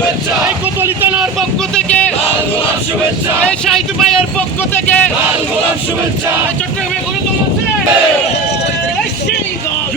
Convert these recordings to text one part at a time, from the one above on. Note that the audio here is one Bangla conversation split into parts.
এই কোতোয়ালি থানার পক্ষ থেকে এই শাহিদ ভাইয়ের পক্ষ থেকে চট্টগ্রামে কোনো দল আছে? এই সেই দল।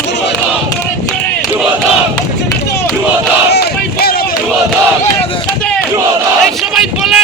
সবাই বলো, সাথে এই সবাই বলে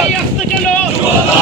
এই আসতে গেল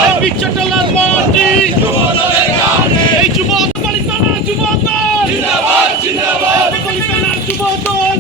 এই বিচ্ছটালার মাটি এই কোতোয়ালি থানার যুব দল কোতোয়ালি থানার যুব দল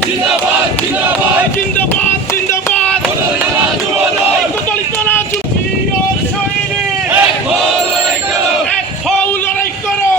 জিন্দাবাদ জিন্দাবাদ কোতোয়ালি থানার যুব সৈনিক এক হও লড়াই করো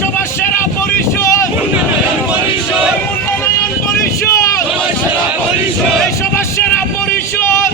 সবার সেরা পরিষদ উন্নয়ন পরিষদ এই সবার সেরা পরিষদ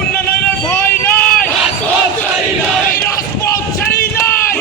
উন্নয়নের ভয় নাই এই রাজপথ ছাড়ি নাই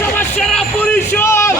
সবার সেরা পরিষদ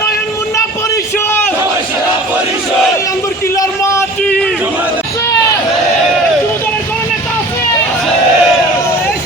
নয়ন মুন্না পরিষদ আন্দর কিলার মাটি যুবদলের কোন নেতা আছে?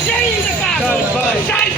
সেই নেতা শাহিদ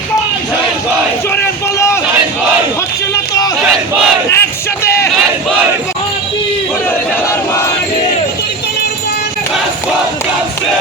ভাই জোরে বলো হচ্ছে না তো একসাথে মাটি কোতোয়ালি থানার মাটি রাজপথ কাঁপছে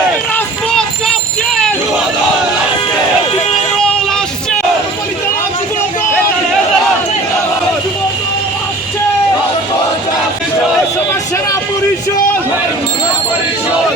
সবার সেরা পরিষদ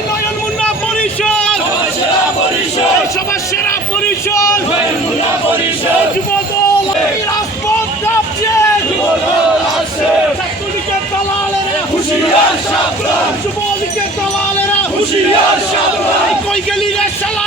নয়ন মুন্না পরিষদ সবার সেরা পরিষদ যুবদল রাজপথ কাঁপছে ছাত্রলীগের দালালেরা হুঁশিয়ার সাবধান যুবলীগের দালালেরা হুঁশিয়ার সাবধান কই গেলি রে শালা